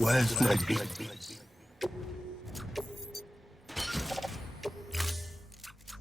Where's my baby?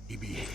Baby.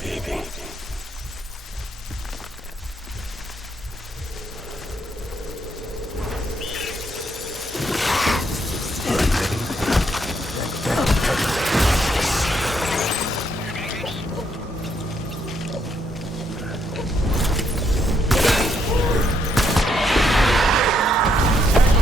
Baby.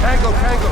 Tango, tango!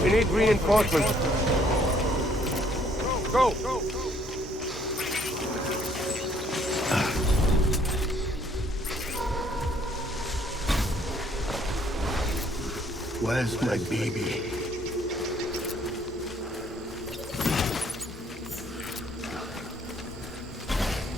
We need reinforcements. Go! Where's my baby?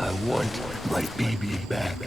I want my baby back.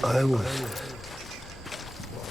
I was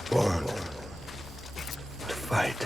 born to fight.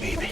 Baby.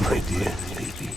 My dear baby.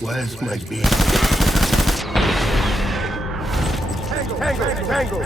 Where's my baby? Tango!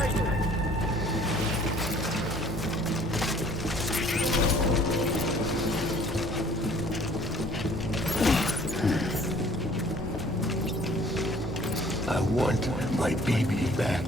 I want my baby back.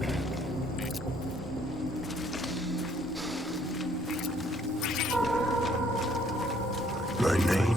My name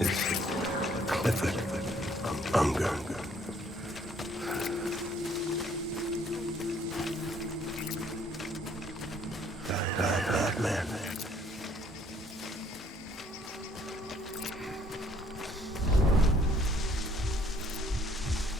is Clifford Unger. Man.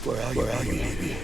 Where are you, baby?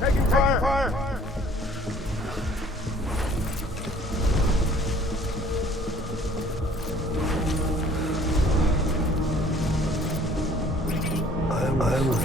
Taking fire! I was...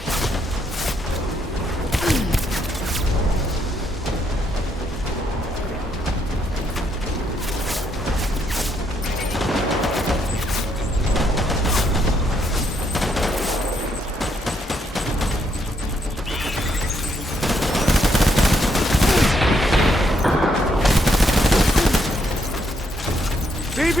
BB!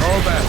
Hold back.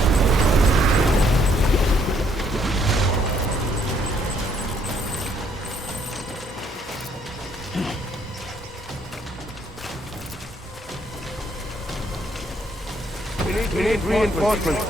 We need reinforcements.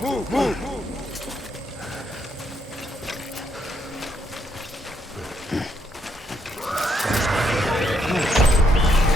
Move, move, move.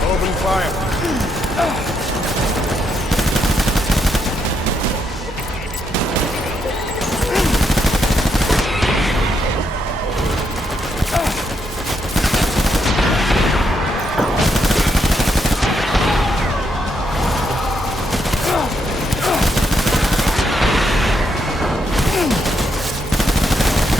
Open fire.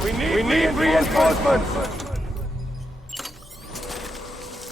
We need reinforcements!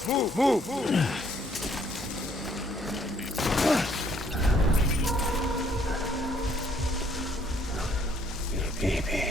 Move, move, move! Baby.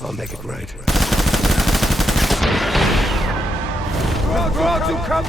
I'll make it right. Draw to come!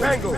Tango!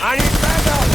I need backup!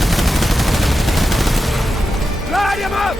Light him up!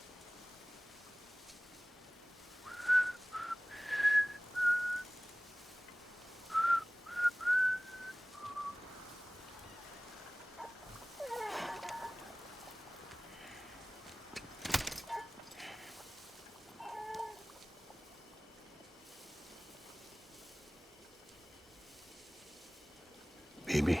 Baby.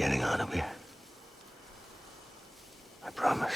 getting out of here. I promise.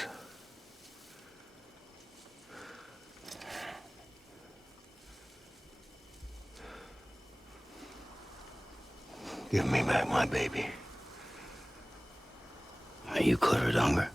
Give me back my baby. Are you Clifford Unger?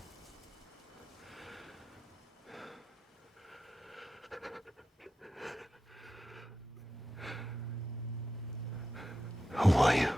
Who are you?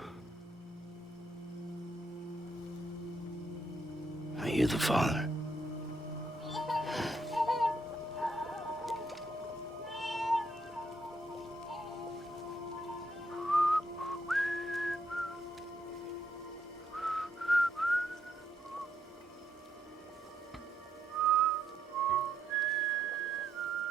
Are you the father?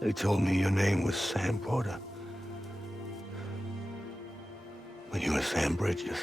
They told me your name was Sam Porter. But you were Sam Bridges.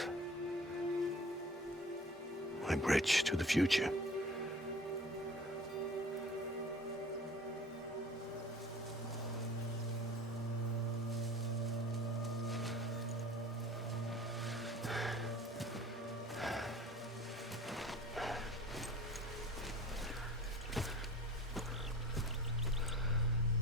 My bridge to the future.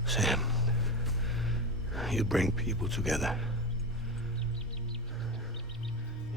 Sam, you bring people together.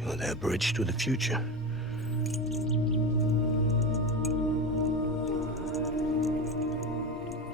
You're their bridge to the future.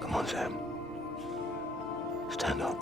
Come on, Sam. Stand up.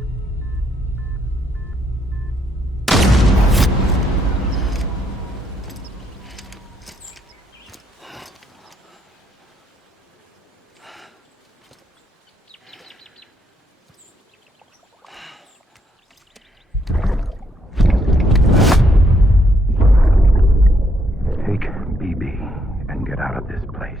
Get out of this place.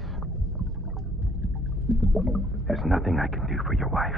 There's nothing I can do for your wife.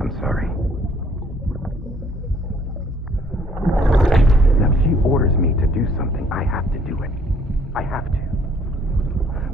I'm sorry. Now, if she orders me to do something, I have to do it. I have to.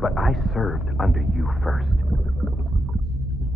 But I served under you first.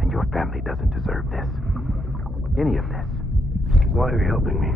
And your family doesn't deserve this. Any of this. Why are you helping me?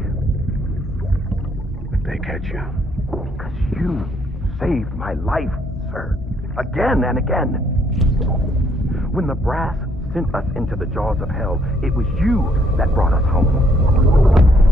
If they catch you. Because you saved my life, sir. Again and again. When the brass sent us into the jaws of hell, it was you that brought us home.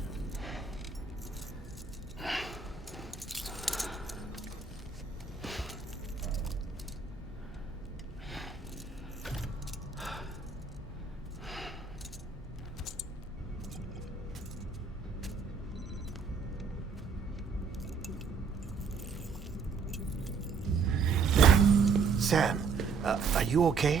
Sam, are you okay?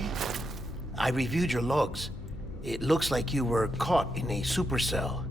I reviewed your logs. It looks like you were caught in a supercell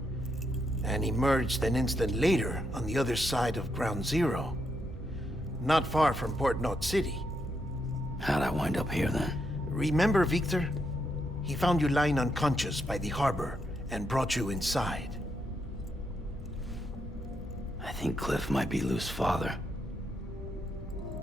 and emerged an instant later on the other side of Ground Zero. Not far from Port Knot City. How'd I wind up here then? Remember Victor? He found you lying unconscious by the harbor and brought you inside. I think Cliff might be Lou's father.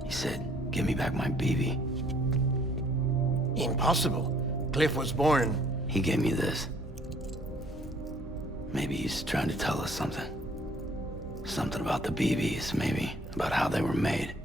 He said, give me back my BB. Impossible. Cliff was born... He gave me this. Maybe he's trying to tell us something. Something about the BBs, maybe. About how they were made.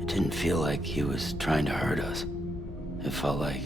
It didn't feel like he was trying to hurt us. It felt like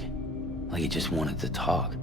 he just wanted to talk.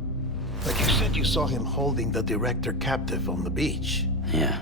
But you said you saw him holding the director captive on the beach. Yeah.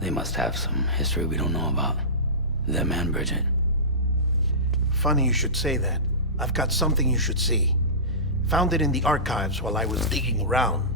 They must have some history we don't know about. Them and Bridget. Funny you should say that. I've got something you should see. Found it in the archives while I was digging around.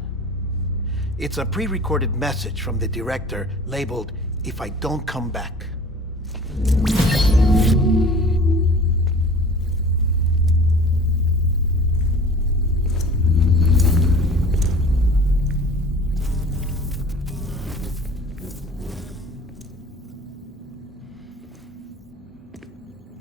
It's a pre-recorded message from the director labeled, "If I don't come back."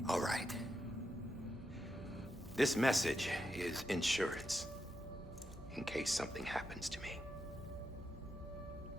All right. This message is insurance, in case something happens to me.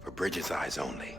For Bridget's eyes only.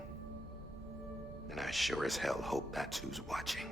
And I sure as hell hope that's who's watching.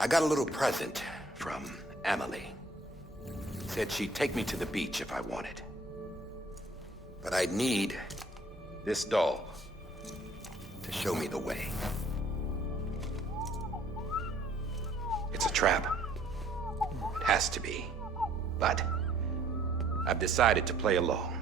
I got a little present from Emily. Said she'd take me to the beach if I wanted. But I'd need this doll to show me the way. It's a trap. It has to be. But I've decided to play along.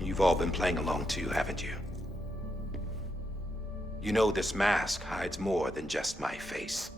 You've all been playing along too, haven't you? You know this mask hides more than just my face.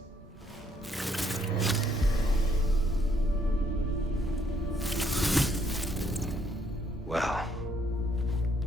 Well,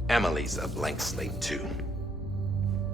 Emily's a blank slate too.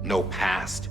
No past.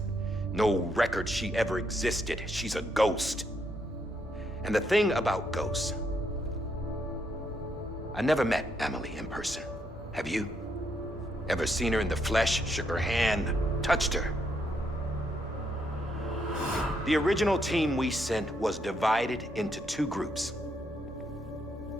No record she ever existed. She's a ghost. And the thing about ghosts, I never met Emily in person. Have you? Ever seen her in the flesh, shook her hand, touched her? The original team we sent was divided into two groups.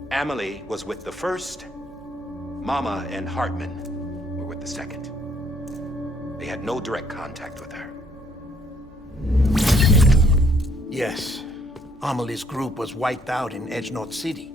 Emily was with the first. Mama and Hartman were with the second. They had no direct contact with her. Yes. Amelie's group was wiped out in Edge Knot City.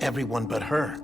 Everyone but her.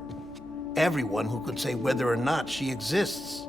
Everyone who could say whether or not she exists.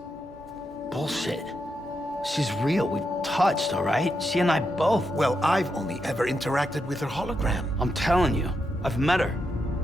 Bullshit. She's real. We've touched, all right? She and I both. Well, I've only ever interacted with her hologram. I'm telling you, I've met her.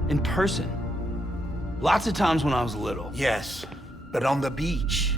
In person. Lots of times when I was little. Yes, but on the beach.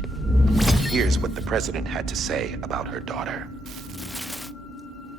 Here's what the president had to say about her daughter.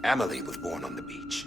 Emily was born on the beach.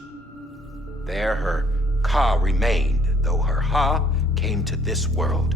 There her Ka remained, though her Ha came to this world.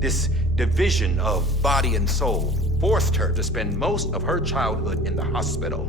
This division of body and soul forced her to spend most of her childhood in the hospital.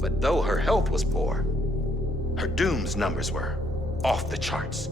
But though her health was poor, her Doom's numbers were off the charts.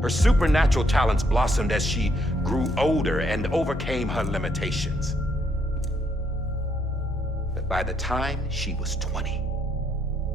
Her supernatural talents blossomed as she grew older and overcame her limitations. But by the time she was 20,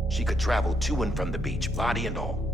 she could travel to and from the beach, body and all.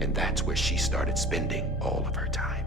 And that's where she started spending all of her time.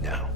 Now,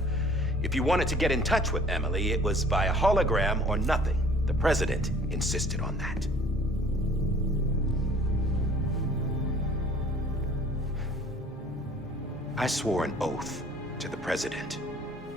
if you wanted to get in touch with Emily, it was via hologram or nothing. The president insisted on that. I swore an oath to the president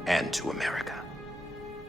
and to America.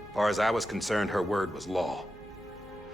As far as I was concerned, her word was law.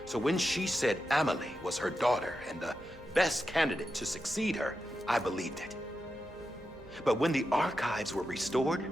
So when she said Emily was her daughter and the best candidate to succeed her, I believed it. But when the archives were restored,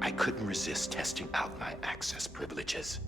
I couldn't resist testing out my access privileges.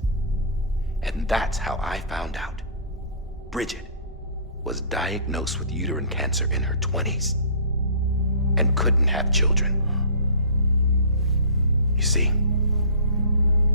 And that's how I found out Bridget was diagnosed with uterine cancer in her 20s. and couldn't have children. You see,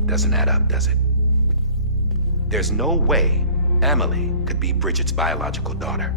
doesn't add up, does it? There's no way Amelie could be Bridget's biological daughter.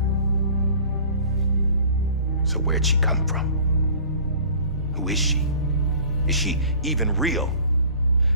So where'd she come from? Who is she? Is she even real?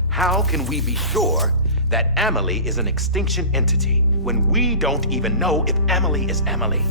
How can we be sure that Amelie is an extinction entity when we don't even know if Amelie is Amelie?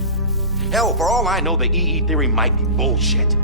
Hell, for all I know, the EE theory might be bullshit.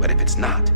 But if it's not,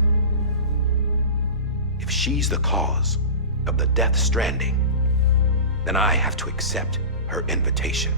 if she's the cause of the death stranding, then I have to accept her invitation.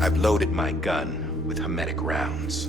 I've loaded my gun with hermetic rounds.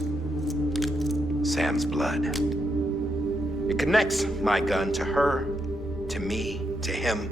Sam's blood. It connects my gun to her, to me, to him,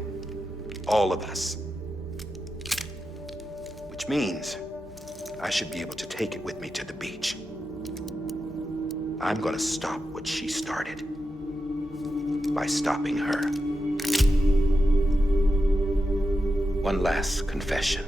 all of us. Which means I should be able to take it with me to the beach. I'm gonna stop what she started by stopping her. One last confession.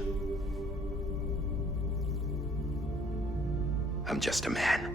I'm just a man.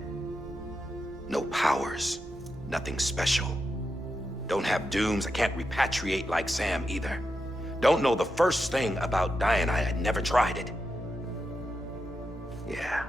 No powers, nothing special. Don't have dooms, I can't repatriate like Sam either. Don't know the first thing about dying, I had never tried it. Yeah.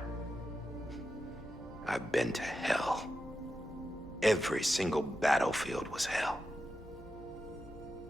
I've been to hell. Every single battlefield was hell.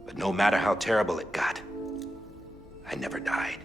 But no matter how terrible it got, I never died.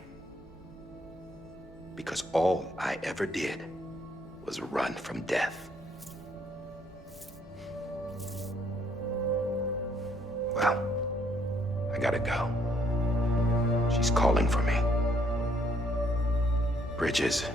Because all I ever did was run from death. Well, I gotta go. She's calling for me. Bridges,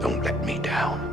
don't let me down.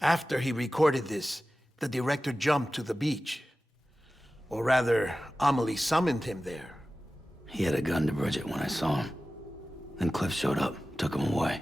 After he recorded this, the director jumped to the beach. Or rather, Amelie summoned him there. He had a gun to Bridget when I saw him. Then Cliff showed up, took him away.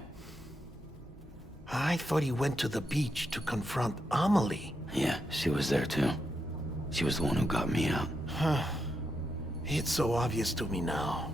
I thought he went to the beach to confront Amelie. Yeah, she was there too. She was the one who got me out. It's so obvious to me now.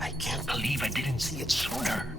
I can't believe I didn't see it sooner.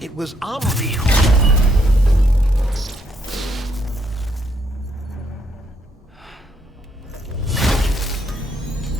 It was Amelie who...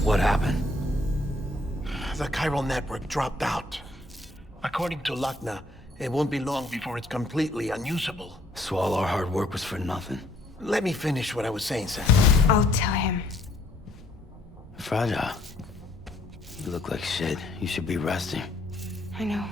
What happened? The chiral network dropped out. According to Lakna, it won't be long before it's completely unusable. So all our hard work was for nothing. Let me finish what I was saying, Sam. I'll tell him. Fragile. You look like shit. You should be resting. I know.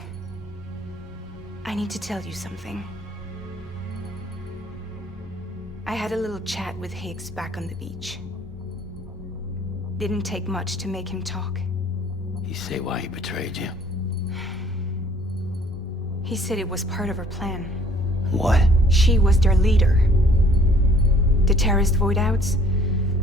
I need to tell you something. I had a little chat with Higgs back on the beach. Didn't take much to make him talk. You say why he betrayed you? He said it was part of her plan. What? She was their leader. The terrorist void-outs,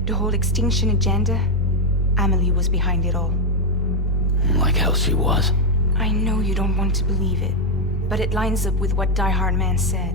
the whole extinction agenda, Amelie was behind it all. Like hell she was. I know you don't want to believe it, but it lines up with what Die Hard Man said.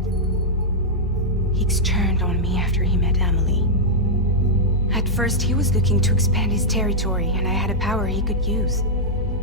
Higgs turned on me after he met Amelie. At first, he was looking to expand his territory, and I had a power he could use.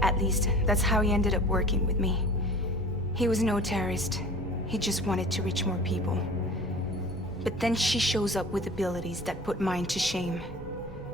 At least, that's how he ended up working with me. He was no terrorist. He just wanted to reach more people. But then she shows up with abilities that put mine to shame.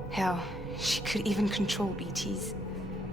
Hell, she could even control BTs.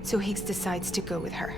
So Higgs decides to go with her.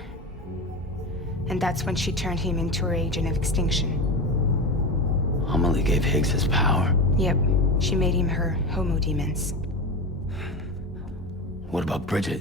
And that's when she turned him into her agent of extinction. Amelie gave Higgs his power? Yep. She made him her homo demons. What about Bridget?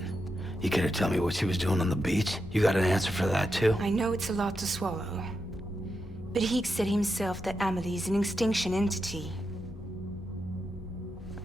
You care to tell me what she was doing on the beach? You got an answer for that too? I know it's a lot to swallow. But Higgs said himself that Amelie is an extinction entity.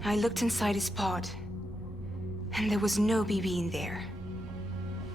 I looked inside his pod, and there was no BB in there.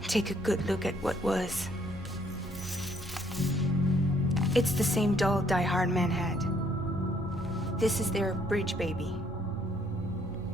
Take a good look at what was. It's the same doll Die Hard Man had. This is their bridge baby.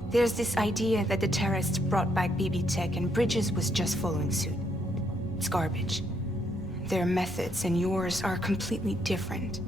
There's this idea that the terrorists brought back BB tech and Bridges was just following suit. It's garbage. Their methods and yours are completely different.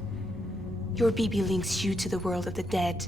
Your BB links you to the world of the dead,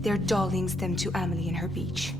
Their doll links them to Amelie and her beach.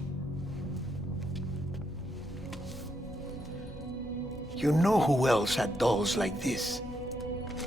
You know who else had dolls like this?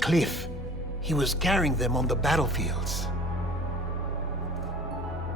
Cliff. He was carrying them on the battlefields.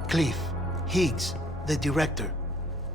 Cliff, Higgs, the director.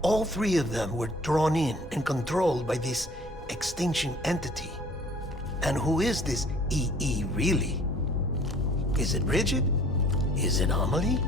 All three of them were drawn in and controlled by this extinction entity. And who is this EE really? Is it Bridget? Is it Amelie?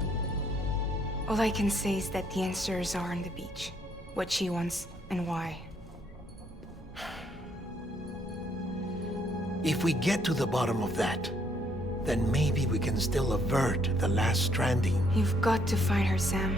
All I can say is that the answers are on the beach. What she wants and why. If we get to the bottom of that, then maybe we can still avert the last stranding. You've got to find her, Sam.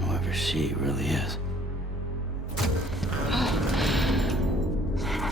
Whoever she really is.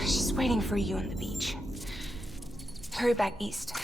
She's waiting for you on the beach. Hurry back east.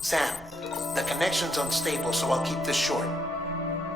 Sam, the connection's unstable, so I'll keep this short.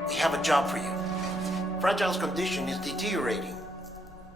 We have a job for you. Fragile's condition is deteriorating.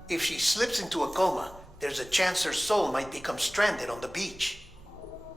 If she slips into a coma, there's a chance her soul might become stranded on the beach.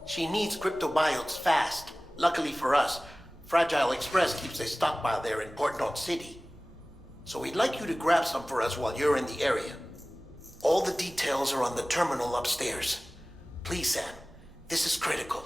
She needs cryptobiotes fast. Luckily for us, Fragile Express keeps a stockpile there in Port North City. So we'd like you to grab some for us while you're in the area. All the details are on the terminal upstairs. Please, Sam, this is critical.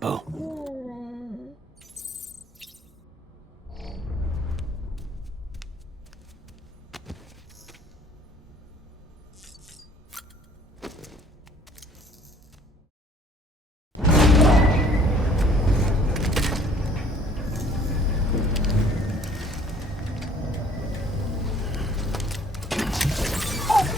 Bo.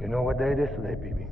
You know what day it is today, BB?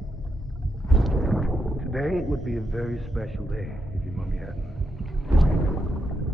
Today would be a very special day if your mommy hadn't.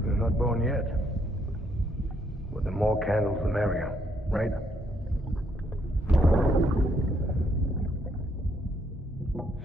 You're not born yet. But the more candles, the merrier, right?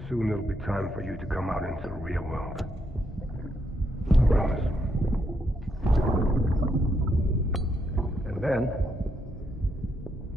Soon it'll be time for you to come out into the real world. I promise. And then,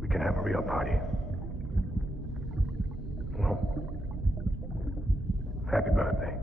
we can have a real party. Well, happy birthday.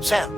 Sam,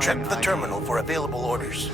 check the terminal for available orders.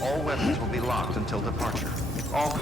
All weapons will be locked until departure. All...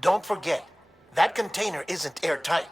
Don't forget, that container isn't airtight.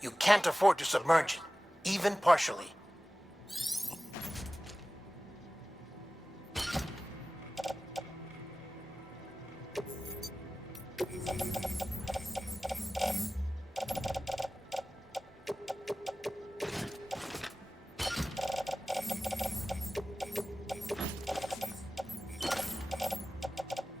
You can't afford to submerge it, even partially.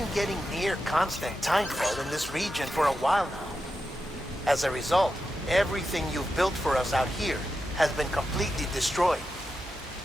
been getting near constant timefall in this region for a while now. As a result, everything you've built for us out here has been completely destroyed.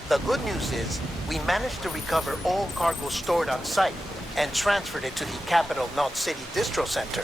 The good news is, we managed to recover all cargo stored on site and transferred it to the Capital Knot City Distro Center.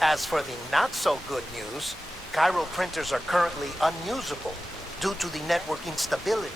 As for the not-so-good news, Chiral printers are currently unusable due to the network instability.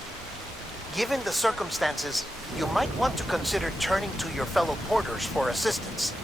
Given the circumstances, you might want to consider turning to your fellow porters for assistance.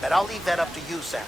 But I'll leave that up to you, Sam.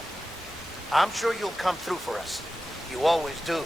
I'm sure you'll come through for us. You always do.